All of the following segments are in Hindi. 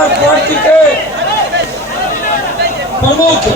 समाज पार्टी के प्रमुख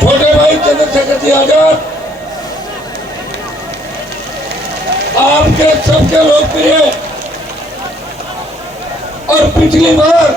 छोटे भाई चंद्रशेखर जी आजाद आपके सबके लोकप्रिय और पिछली बार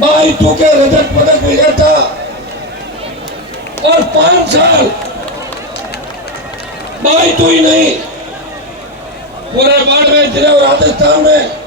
MyToo के रजत पदक विजेता और 5 साल MyToo ही नहीं पूरे बाड़मेर जिले और राजस्थान में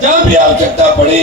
जहां भी आवश्यकता पड़ी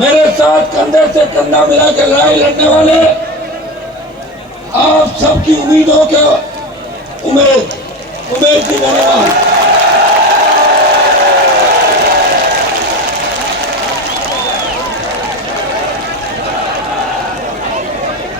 मेरे साथ कंधे से कंधा मिलाकर लड़ाई लड़ने वाले आप सबकी उम्मीदों के उम्मीद की धन्यवाद।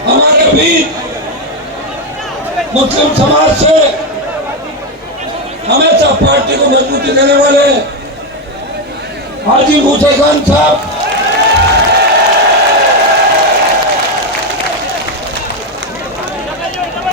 हमारे भी मुस्लिम समाज से हमेशा पार्टी को मजबूती देने वाले हाजी मूसा खान साहब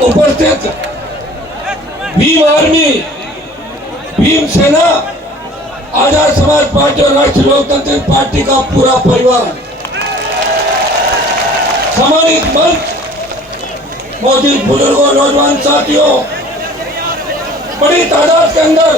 उपस्थित भीम आर्मी, भीम सेना, आजाद समाज पार्टी और राष्ट्रीय लोकतांत्रिक पार्टी का पूरा परिवार, सम्मानित मंच, मौजूद बुजुर्गों, नौजवान साथियों, बड़ी तादाद के अंदर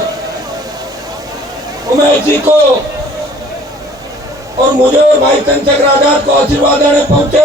उमेश जी को और मुझे और भाई चंद्रशेखर आजाद को आशीर्वाद देने पहुंचे।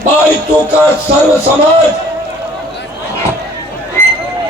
MyToo का सर्व समाज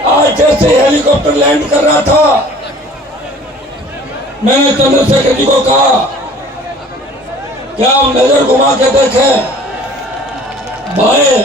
आज जैसे हेलीकॉप्टर लैंड कर रहा था, मैंने चंद्रशेखर जी को कहा कि आप नजर घुमा के देखें, बाएं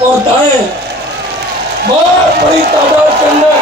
और दाएं बहुत बड़ी तादाद के अंदर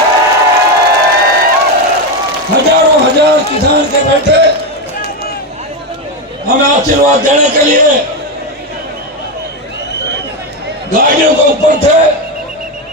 हजारों हजार किसान के बैठे हमें आशीर्वाद देने के लिए गाड़ियों के ऊपर थे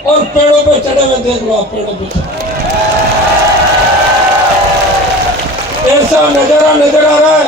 और पेड़ों पे चढ़े हुए, देख लो आप पेड़ों पे चढ़े। ऐसा नजारा नजर आ रहा है।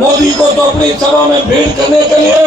मोदी को तो अपनी सभा में भीड़ करने के लिए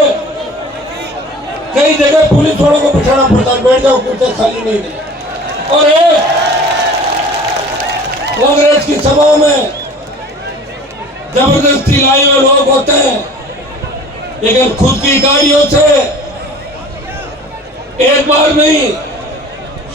कई जगह पुलिस वालों को बिठाना पड़ता, बैठ जाओ कुर्ते खाली नहीं है। और एक कांग्रेस की सभाओं में जबरदस्ती लाई हुए लोग होते हैं, लेकिन खुद की गाड़ियों से एक बार नहीं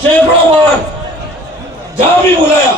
सैकड़ों बार जहां भी बुलाया,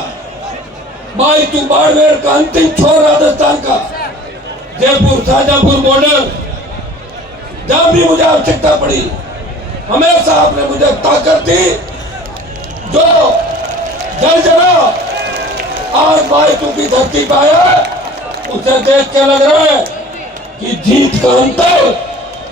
MyToo बाड़मेर का अंतिम छोर राजस्थान का जयपुर शाजापुर बॉर्डर, जहां भी मुझे आवश्यकता पड़ी हमेशा आपने मुझे ताकत दी। जो जल जला आज MyToo की धरती पर आया, उसे देख के लग रहा है कि जीत का अंतर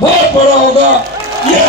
बहुत बड़ा होगा। ये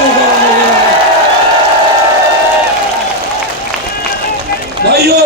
भाइयों,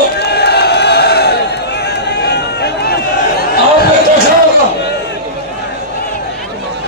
आपने देखा होगा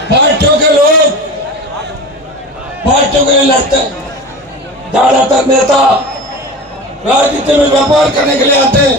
पार्टियों के लोग पार्टियों के लिए लड़ते हैं। ज्यादातर नेता राजनीति में व्यापार करने के लिए आते हैं,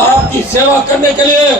आपकी सेवा करने के लिए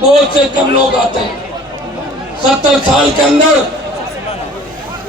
बहुत से कम लोग आते हैं। 70 साल के अंदर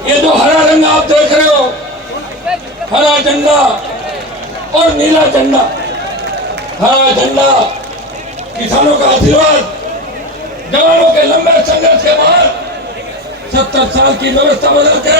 ये जो हरा रंग आप देख रहे हो, हरा झंडा और नीला झंडा, हरा झंडा किसानों का आशीर्वाद, जवानों के लंबे संघर्ष के बाद 70 साल की व्यवस्था बदल के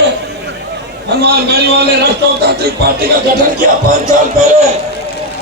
हनुमान गढ़ी वाले राष्ट्रीय लोकतांत्रिक पार्टी का गठन किया 5 साल पहले।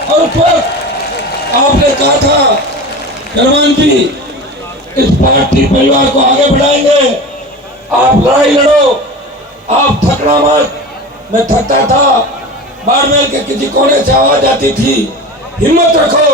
और उस वक्त आपने कहा था हनुमान जी इस पार्टी परिवार को आगे बढ़ाएंगे, आप लड़ाई लड़ो, आप थकना मत। मैं थकता था, बाड़मेर के किसी कोने से आवाज आती थी, हिम्मत रखो,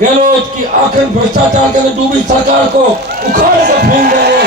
गहलोत की आखिर भ्रष्टाचार के डूबी सरकार को उखाड़ कर फेंक देंगे,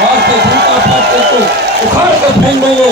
भारतीय जनता पार्टी को उखाड़ कर फेंक देंगे,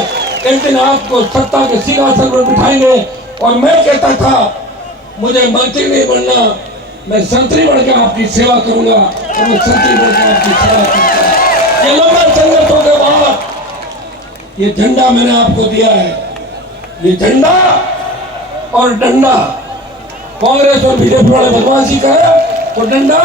एक दिन आपको सत्ता के सिंहासन पर बिठाएंगे। और मैं कहता था मुझे मंत्री नहीं बनना, मैं संतरी बन के आपकी सेवा करूंगा, तो मैं संतरी बन के आपकी सेवा करूंगा। ये लंबे संघर्षों के बाद ये झंडा मैंने आपको दिया है। ये झंडा और डंडा, कांग्रेस और बीजेपी वाले बदमाशी करे तो डंडा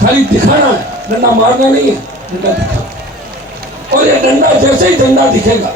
खाली दिखाना है, डंडा मारना नहीं है, डंडा दिखाना। और ये डंडा जैसे ही झंडा दिखेगा,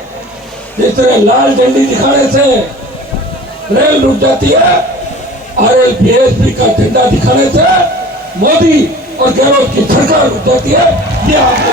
जिस तरह लाल झंडी दिखाने से रेल रुक जाती है, RLPSP का झंडा दिखाने से मोदी और गहलोत की सरकार रुक जाती है। ये आपने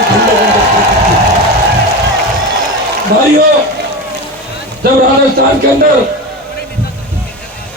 भाइयों, जब राजस्थान के अंदर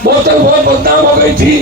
बोतल बहुत बदनाम हो गई थी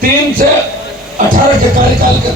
3 से 18 के कार्यकाल के,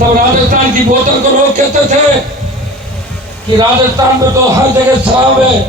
तब राजस्थान की बोतल को लोग कहते थे कि राजस्थान में तो हर जगह शराब है,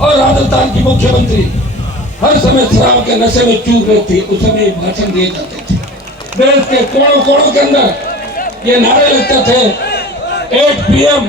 और राजस्थान की मुख्यमंत्री हर समय शराब के नशे में चूक रही थी। उस समय भाषण दिए जाते थे, देश के कोनों कोनों के अंदर ये नारे लगते थे, 8 PM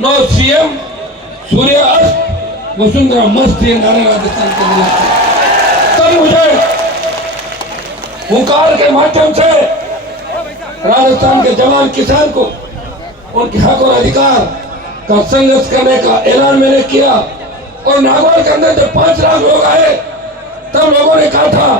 नो CM, सूर्य अस्त वसुंधरा मस्त, ये नारे राजस्थान के अंदर लगते। तब मुझे हुंकार के माध्यम से राजस्थान के जवान किसान को उनके हक और अधिकार का संघर्ष करने का ऐलान मैंने किया। और नागौर के अंदर जब 5 लाख लोग आए, तब लोगों ने कहा था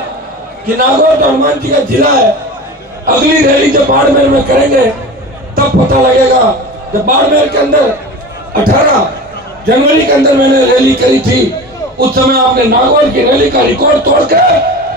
कि नागौर तो हनुमान जी का जिला है, अगली रैली जब बाड़मेर में करेंगे तब पता लगेगा। जब बाड़मेर के अंदर 18 जनवरी के अंदर मैंने रैली करी थी, उस समय आपने नागौर की रैली का रिकॉर्ड तोड़ के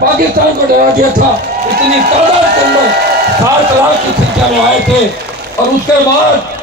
पाकिस्तान को डरा दिया था। इतनी तादाद के अंदर 7 लाख की संख्या में आए थे। और उसके बाद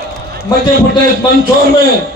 मध्य प्रदेश मंदसौर में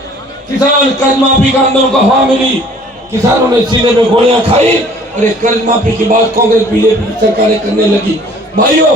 किसान कर्ज माफी का आंदोलन को हवा मिली, किसानों ने सीने में गोलियां खाई, और एक कर्ज माफी की बात कांग्रेस बीजेपी की सरकारें करने लगी। भाइयों,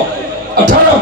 18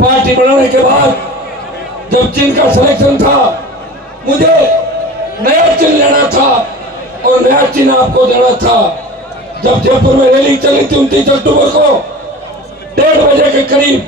पार्टी बनाने के बाद जब चिन्ह का सिलेक्शन था, मुझे नया चिन्ह लेना था और नया चिन्ह आपको देना था। जब जयपुर में रैली चली थी 29 अक्टूबर को 1:30 बजे के करीब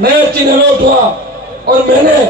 नया चिन्ह अलॉट हुआ, और मैंने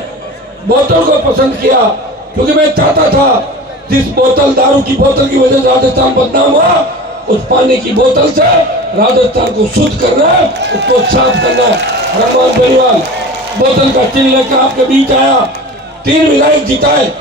बोतल को पसंद किया, क्योंकि मैं चाहता था जिस बोतल, दारू की बोतल की वजह से राजस्थान बदनाम हुआ, उस पानी की बोतल से राजस्थान को शुद्ध करना है, उसको साफ करना है। हनुमान बेनीवाल बोतल का चिन्ह लेकर आपके बीच आया, 3 विधायक जिताए।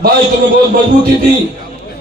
भाई तुम्हें बहुत मजबूती थी,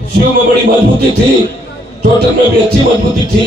शिव में बड़ी मजबूती थी, टोटल में भी अच्छी मजबूती थी,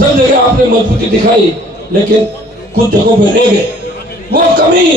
सब जगह आपने मजबूती दिखाई, लेकिन कुछ जगहों पे रह गए। वो कमी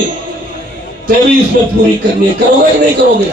23 में पूरी करनी है। करोगे कि नहीं करोगे?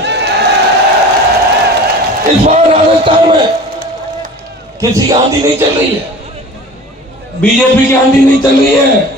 इस बार राजस्थान में किसी की आंधी नहीं चल रही है, बीजेपी की आंधी नहीं चल रही है,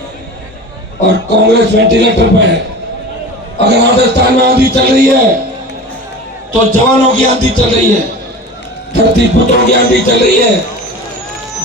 और कांग्रेस वेंटिलेटर पे है। अगर राजस्थान में आंधी चल रही है तो जवानों की आंधी चल रही है, धरती पुत्रों की आंधी चल रही है,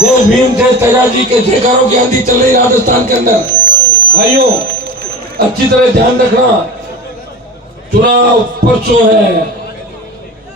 जय भीम जय तेजाजी के जयकारों की आंधी चल रही है राजस्थान के अंदर। भाइयों, अच्छी तरह ध्यान रखना, चुनाव परसों है,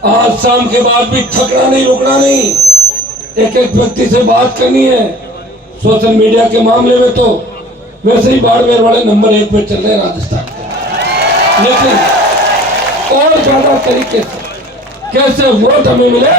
आज शाम के बाद भी थकना नहीं, रुकना नहीं, एक एक व्यक्ति से बात करनी है। सोशल मीडिया के मामले में तो वैसे ही बाड़मेर वाले नंबर 1 पे चल रहे हैं राजस्थान के, लेकिन और ज्यादा तरीके से कैसे वोट हमें मिले,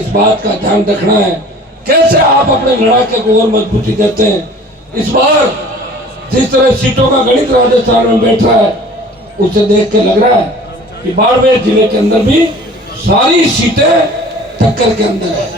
इस बात का ध्यान रखना है। कैसे आप अपने लड़ाके को और मजबूती देते हैं। इस बार जिस तरह सीटों का गणित राजस्थान में बैठ रहा है, उसे देख के लग रहा है कि बाड़मेर जिले के अंदर भी सारी सीटें टक्कर के अंदर है।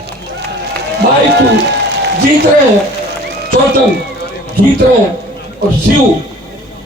भाई तू जीत रहे हैं, चोटन जीत रहे हैं, और शिव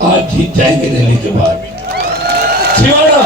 आज जीत जाएंगे रैली के बाद। सिवाड़ा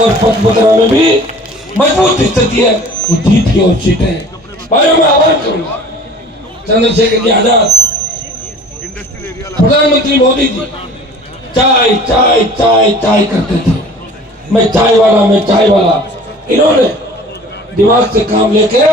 और पचमढ़ी में भी मजबूत स्थिति है, वो जीत की और सीटें हैं। भाइयों, मैं आह्वान करूंगा चंद्रशेखर जी आजाद, प्रधानमंत्री मोदी जी चाय चाय चाय चाय करते थे, मैं चाय वाला, मैं चाय वाला। इन्होंने दिमाग से काम लेके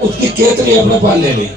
उसकी केतली अपने पास ले ली।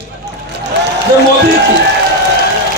जब मोदी की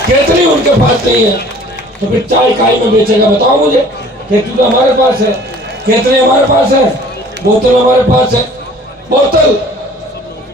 केतली उनके पास नहीं है तो फिर चाय काई में बेचेगा? बताओ मुझे। केतली तो हमारे पास है, केतली हमारे पास है, बोतल हमारे पास है। बोतल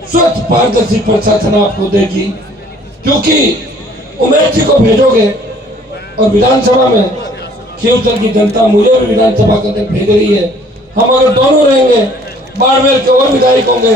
स्वच्छ पारदर्शी प्रशासन आपको देगी, क्योंकि उमेश जी को भेजोगे और विधानसभा में खींवसर की जनता मुझे भी विधानसभा के अंदर भेज रही है। हम अगर दोनों रहेंगे, बाड़मेर के और विधायक होंगे,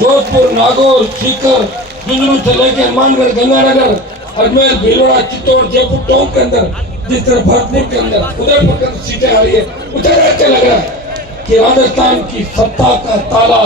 जोधपुर, नागौर, सीकर, झुंझुनू से लेकर हनुमानगढ़, गंगानगर, अजमेर, भीलवाड़ा, चित्तौड़, जयपुर टोंक के अंदर, जिस तरह भरतपुर के अंदर, उदयपुर के अंदर सीटें आ रही है, मुझे ऐसे लग रहा है कि राजस्थान की सत्ता का ताला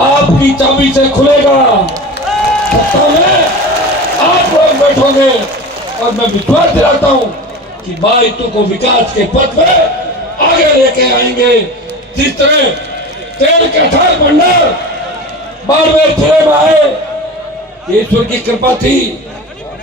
आपकी चाबी से खुलेगा। सत्ता में आप लोग बैठोगे, और मैं विश्वास दिलाता हूं कि भाई को विकास के पथ पे आगे लेके आएंगे। जिस तरह तेल के अथाह भंडार बाड़मेर जिले में आए, ये ईश्वर की कृपा थी।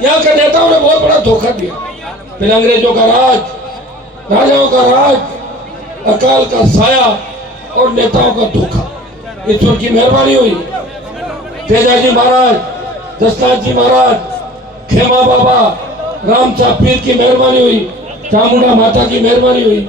यहाँ के नेताओं ने बहुत बड़ा धोखा दिया। फिर अंग्रेजों का राज, राजाओं का राज, अकाल का साया और नेताओं का धोखा, ईश्वर की मेहरबानी हुई। तेजाजी महाराज, दशनाथ जी महाराज, खेमा बाबा, रामचा पीर की मेहरबानी हुई, चामुंडा माता की मेहरबानी हुई,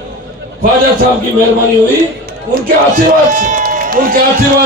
ख्वाजा साहब की मेहरबानी हुई। उनके आशीर्वाद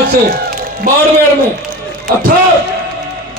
से बाड़मेर में अथाह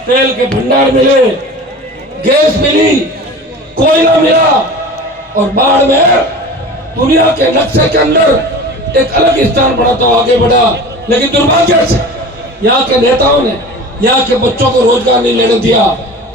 तेल के भंडार मिले, गैस मिली, कोयला मिला और बाड़मेर दुनिया के नक्शे के अंदर एक अलग स्थान बढ़ाता हुआ आगे बढ़ा। लेकिन दुर्भाग्य से यहाँ के नेताओं ने यहाँ के बच्चों को रोजगार नहीं लेने दिया।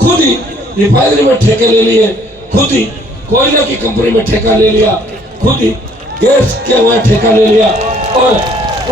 खुद ही रिफाइनरी में ठेके ले लिए, खुद ही कोयले की कंपनी में ठेका ले लिया, खुद ही गैस के वहाँ ठेका ले लिया और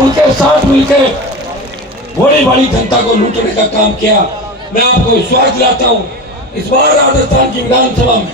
उनके साथ मिलकर बड़ी बड़ी जनता को लूटने का काम किया। मैं आपको विश्वास दिलाता हूँ, इस बार राजस्थान की विधानसभा में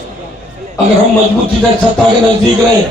अगर हम मजबूती से सत्ता के नजदीक रहे,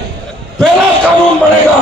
पहला कानून बनेगा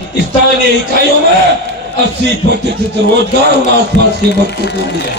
कि स्थानीय इकाइयों में 80% रोजगार उन आसपास के बच्चों को मिले।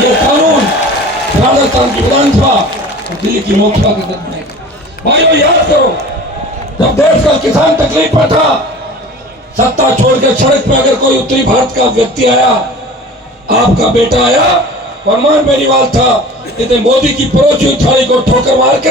ये कानून राजस्थान की विधानसभा और दिल्ली की लोकसभा के अंदर बनेगा। भाइयों याद करो, जब देश का किसान तकलीफ में था, सत्ता छोड़ के सड़क पे अगर कोई उत्तरी भारत का व्यक्ति आया, आपका बेटा आया, फरमान बेनीवाल था, इतने मोदी की परोसी हुई थाली को ठोकर मार के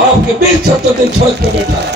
आपके 20-70 दिन सड़क पे बैठा है।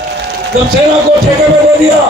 जब सेना को ठेके में दे दिया,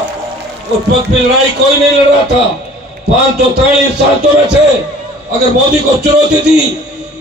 उस वक्त भी लड़ाई कोई नहीं लड़ रहा था। 543 सांसदों में से अगर मोदी को चुनौती दी,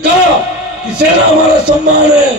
कहा कि सेना हमारा सम्मान है,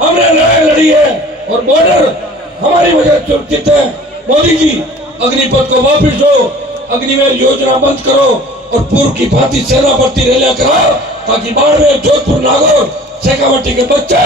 हमने लड़ाई लड़ी है और बॉर्डर हमारी वजह से सुरक्षित है। मोदी जी अग्निपथ को वापिस दो, अग्निवीर योजना बंद करो और पूर्व की भांति सेना भर्ती रैलियां कराओ, ताकि बाड़मेर, जोधपुर, नागौर, शेखावटी के बच्चे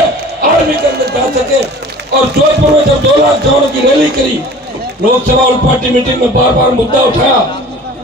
आर्मी के अंदर जा सके। और जोधपुर में जब 2 लाख जवानों की रैली करी, लोकसभा और पार्टी मीटिंग में बार बार मुद्दा उठाया,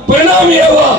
परिणाम यह हुआ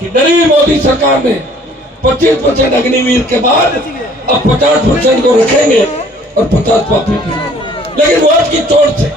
कि डरी मोदी सरकार ने 25% अग्निवीर के बाद अब 50% को रखेंगे और 50 वापिस। लेकिन वोट की चोट से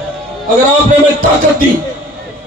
अगर आपने में ताकत दी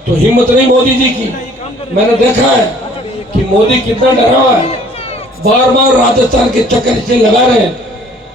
तो हिम्मत नहीं मोदी जी की। मैंने देखा है कि मोदी कितना डरा हुआ है, बार बार राजस्थान के चक्कर इसलिए लगा रहे हैं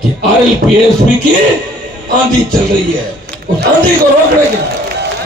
कि RLPSP की आंधी चल रही है, उस आंधी को रोकने के लिए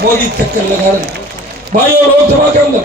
मोदी चक्कर लगा रहे हैं। भाइयों, लोकसभा के अंदर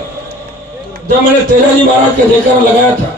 जब मैंने तेजाजी महाराज का जयकारा लगाया था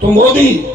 तो मोदी,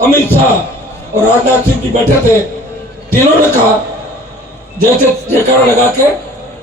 अमित शाह और राजनाथ सिंह जी बैठे थे। तीनों ने कहा जैसे जयकारा लगा के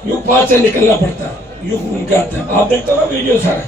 यूं पास से निकलना पड़ता है, यूं घूम के आते हैं। आप देखते हो ना वीडियो सारे।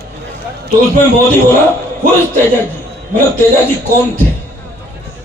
तो उसमें मोदी बोला खुद तेजाजी, मतलब तेजाजी कौन थे?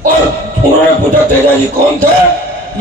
और उन्होंने पूछा तेजाजी कौन थे?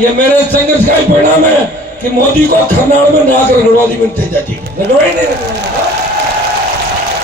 ये मेरे संघर्ष का ही परिणाम है कि मोदी को खरनाड़ में नाक रगड़वा दी मैंने तेजाजी, रगड़वा ही नहीं रगड़वा।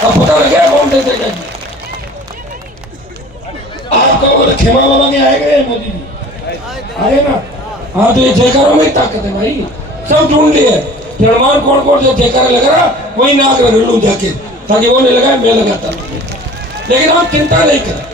अब पता लग गया कौन थे तेजाजी। आप कहोगे तो खेमा बाबा के आए गए मोदी जी, आए ना? हाँ, तो ये जयकारों में ही ताकत है भाई। सब ढूंढ लिए हनुमान कौन कौन से जयकारा लग रहा, वही नाक रगड़ लूं जाके, ताकि वो नहीं लगाए मैं लगाता। लेकिन आप चिंता नहीं करें,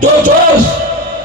जो जोश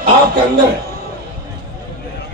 आपके अंदर है।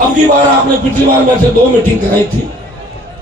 अब की बार आपने पिछली बार मेरे से 2 मीटिंग कराई थी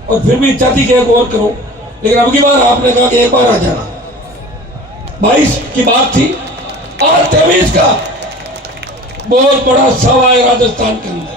और फिर भी इच्छा थी कि एक और करो, लेकिन अब की बार आपने कहा कि एक बार आ जाना। 22 की बात थी, आज 23 का बहुत बड़ा सवा है राजस्थान के अंदर,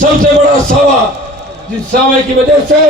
सबसे बड़ा सवा, जिस सवाए की वजह से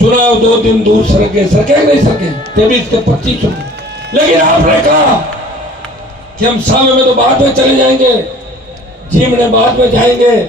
चुनाव 2 दिन दूर सरके नहीं सके 23 के 25 में। लेकिन आपने कहा कि हम सावे में तो बाद में चले जाएंगे, जीमने बाद में जाएंगे,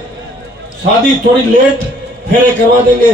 शादी थोड़ी लेट फेरे करवा देंगे,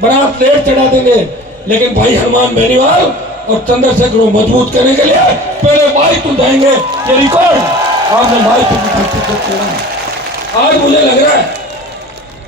बारात लेट चढ़ा देंगे, लेकिन भाई हनुमान बेनीवाल और चंद्रशेखर को मजबूत करने के लिए पहले माइक उठाएंगे। ये रिकॉर्ड आपने माइक पे। आज मुझे लग रहा है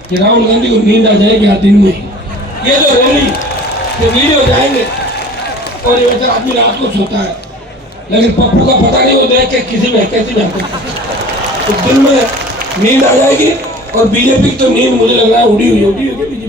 कि राहुल गांधी को नींद आ जाएगी आज दिन में। ये जो रैली, ये वीडियो जाएंगे और ये बेचारा आदमी रात को सोता है, लेकिन पप्पू का पता नहीं, वो देख के किसी में कैसी में तो दिन में नींद आ जाएगी। और बीजेपी की तो नींद मुझे लग रहा है उड़ी हुई बीजेपी की।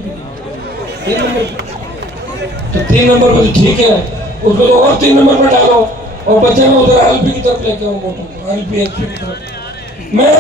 3 नंबर पर तो ठीक है, उसको तो और 3 नंबर पर डालो और बचेगा उधर RLP की तरफ लेके आओ, वोटों RLPSP की तरफ। मैं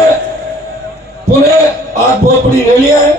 पुणे आज बहुत बड़ी रैलियां है,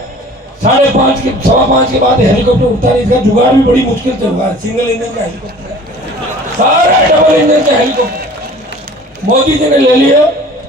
5:30 के 5:15 के बाद हेलीकॉप्टर उठता नहीं, इसका जुगाड़ भी बड़ी मुश्किल से हुआ। सिंगल इंजन का हेलीकॉप्टर है, सारा डबल इंजन का हेलीकॉप्टर मोदी जी ने ले लिया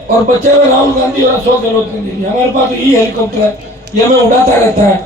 और बच्चे में राहुल गांधी और अशोक गहलोत ने ले लिया। हमारे पास तो ये हेलीकॉप्टर है, ये हमें उड़ाता रहता है।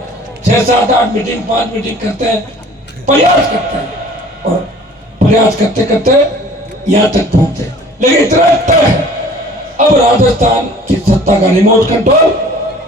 6, 7, 8 मीटिंग 5 मीटिंग करते हैं, प्रयास करते हैं और प्रयास करते करते यहाँ तक पहुंचे। लेकिन इतना तय है, अब राजस्थान की सत्ता का रिमोट कंट्रोल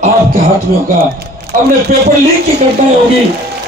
आपके हाथ में होगा। अब न पेपर लीक की घटनाएं होगी,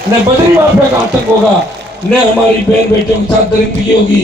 न बजरी माफिया का आतंक होगा, न हमारी बहन बेटियों के साथ दरिद्री होगी,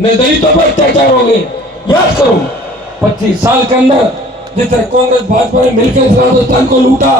न दलितों पर अत्याचार होंगे। याद करो 25 साल के अंदर जिस तरह कांग्रेस भाजपा ने मिलकर इस राजस्थान को लूटा,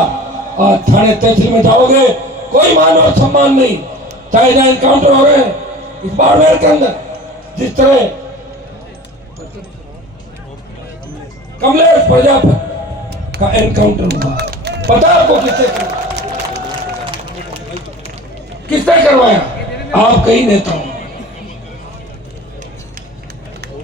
आज थाने तहसील में जाओगे कोई मान और सम्मान नहीं। चाहे जहाँ एनकाउंटर हो रहे हैं इस बाड़मेर के अंदर, जिस तरह कमलेश प्रजापति का एनकाउंटर हुआ, पता आपको किसने करवाया? आप कई नेता हो।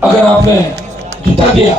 अगर आपने जिता दिया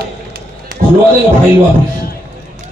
खुलवा देगा फाइल वापस,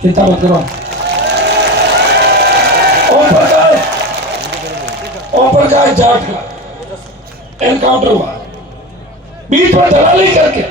चिंता मत करो। ओम प्रकाश जाट का एनकाउंटर हुआ, बीच में दलाली करके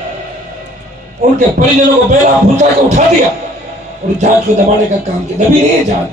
उनके परिजनों को बेला फुसा के उठा दिया और जांच को दबाने का काम किया। नबी नहीं है जांच,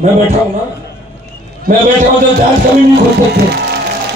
मैं बैठा हूं ना, मैं बैठा हूं तो जांच कभी नहीं खुल सकते।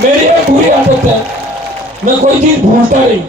मेरी एक बुरी आदत है, मैं कोई चीज भूलता नहीं।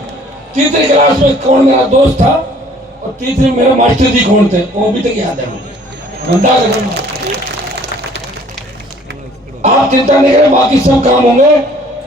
तीसरी क्लास में कौन मेरा दोस्त था और तीसरी मेरे मास्टर जी कौन थे वो अभी तक याद है मुझे। आप चिंता नहीं करें, बाकी सब काम होंगे।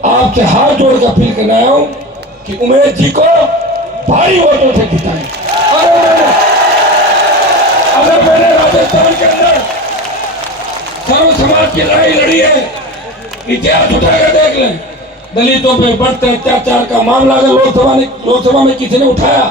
आपसे हाथ जोड़ कर अपील करना आया हूं कि उमेश जी को भारी वोटों से जिताएं। अगर मैंने राजस्थान के अंदर सर्व समाज की लड़ाई लड़ी है, इतिहास उठाकर देख लें। दलितों पे बढ़ते अत्याचार का मामला अगर लोकसभा में किसी ने उठाया,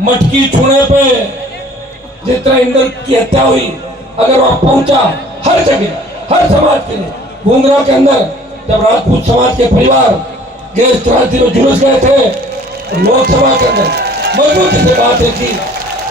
मटकी छूने पे जिस तरह इंद्र की हत्या हुई, अगर वहां पहुंचा हर जगह हर समाज के लिए। घूंगरा के अंदर जब राजपूत समाज के परिवार गैस त्रासदी में झुलस गए थे, लोकसभा के अंदर मजबूती से बातें की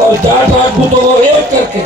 और जाट राजपूतों को एक करके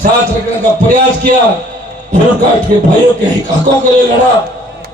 साथ रखने का प्रयास किया। कास्ट के भाइयों के हकों के लिए लड़ा,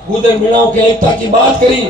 गुजर मीणाओं की एकता की बात करी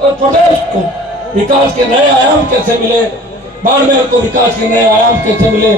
और प्रदेश को विकास के नए आयाम कैसे मिले, बाड़मेर को विकास के नए आयाम कैसे मिले।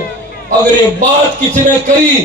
अगर ये बात किसी ने करी,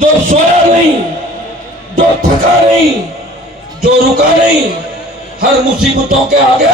जो सोया नहीं, जो थका नहीं, जो रुका नहीं, हर मुसीबतों के आगे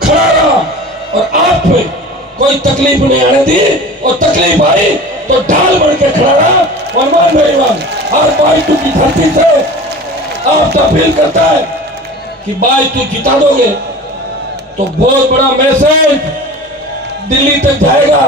खड़ा रहा और आप पे कोई तकलीफ नहीं आने दी, और तकलीफ आई तो ढाल बन के खड़ा रहा। और मान भाईवान, हर बाईतू की धरती से आपसे अपील करता है कि बाईतू जिता दोगे तो बहुत बड़ा मैसेज दिल्ली तक जाएगा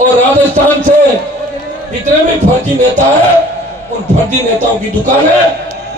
और राजस्थान से जितने भी फर्जी नेता है उन फर्जी नेताओं की दुकानें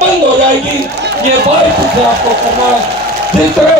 बंद हो जाएगी। ये बाईतू से आपको करना है। जिस तरह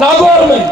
नागौर में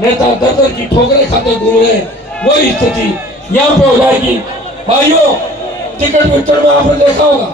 नेता दर की ठोकरें खाते घूम रहे, वही स्थिति यहाँ पे हो जाएगी। भाइयों, टिकट वितरण में आपने देखा होगा,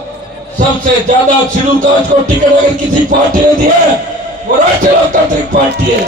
सबसे ज्यादा शेड्यूल कास्ट को टिकट अगर किसी पार्टी ने दिया है वो राष्ट्रीय लोकतांत्रिक पार्टी है,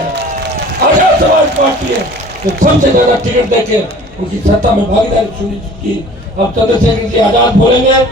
आजाद समाज पार्टी है। तो सबसे ज्यादा टिकट देके उनकी सत्ता में भागीदारी सुनिश्चित की। अब चंद्रशेखर जी आजाद बोलेंगे,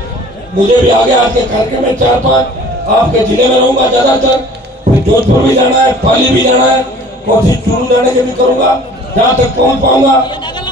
मुझे भी आगे आज के कार्यक्रम में 4-5 आपके जिले में रहूंगा ज्यादातर, फिर जोधपुर भी जाना है, पाली भी जाना है, कोशिश चूरू जाने की भी करूंगा जहां तक पहुंच पाऊंगा।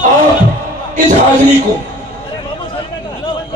आप इस हाजिरी को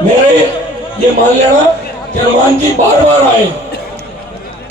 मेरे ये मान लेना कि हनुमान जी बार बार आए,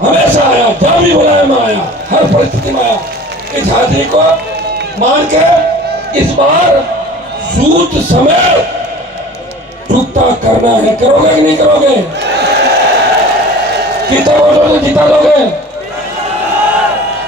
हमेशा आया, जहां भी बुलाया मैं आया, हर परिस्थिति में आया। इस हाजिरी को मान के इस बार सूत समय चुकता करना है। करोगे कि नहीं करोगे? कितना वोटों से जिता दोगे?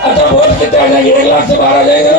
अच्छा, वोट कितने आ जाएंगे? 1 लाख से बाहर आ जाएंगे ना?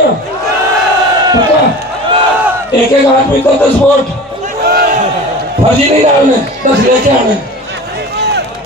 एक हाथ में 10 वोट, फर्जी नहीं डालने, 10 लेके आने।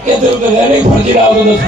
नहीं फर्जी डाल दो 10,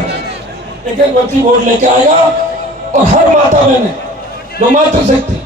एक व्यक्ति वोट लेके आएगा और हर माता बहने जो मात्र शक्ति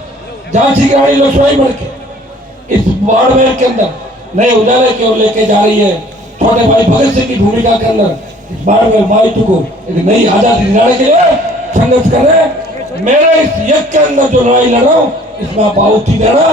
झांसी की रानी लक्ष्मीबाई बढ़ के इस बाड़मेर के अंदर नए उजाले की ओर लेके जा रही है। छोटे भाई भगत सिंह की भूमिका के अंदर इस बाड़मेर बाईतू को एक नई आजादी दिलाने के लिए संघर्ष कर रहे हैं। मेरे इस यज्ञ के अंदर जो लड़ाई लड़ रहा हूँ, इसमें आप आहुति देना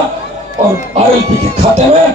और RLP के खाते में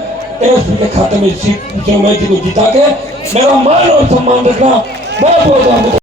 एसपी के खाते में सीट को जिता के मेरा मान और सम्मान रखना। बहुत बहुत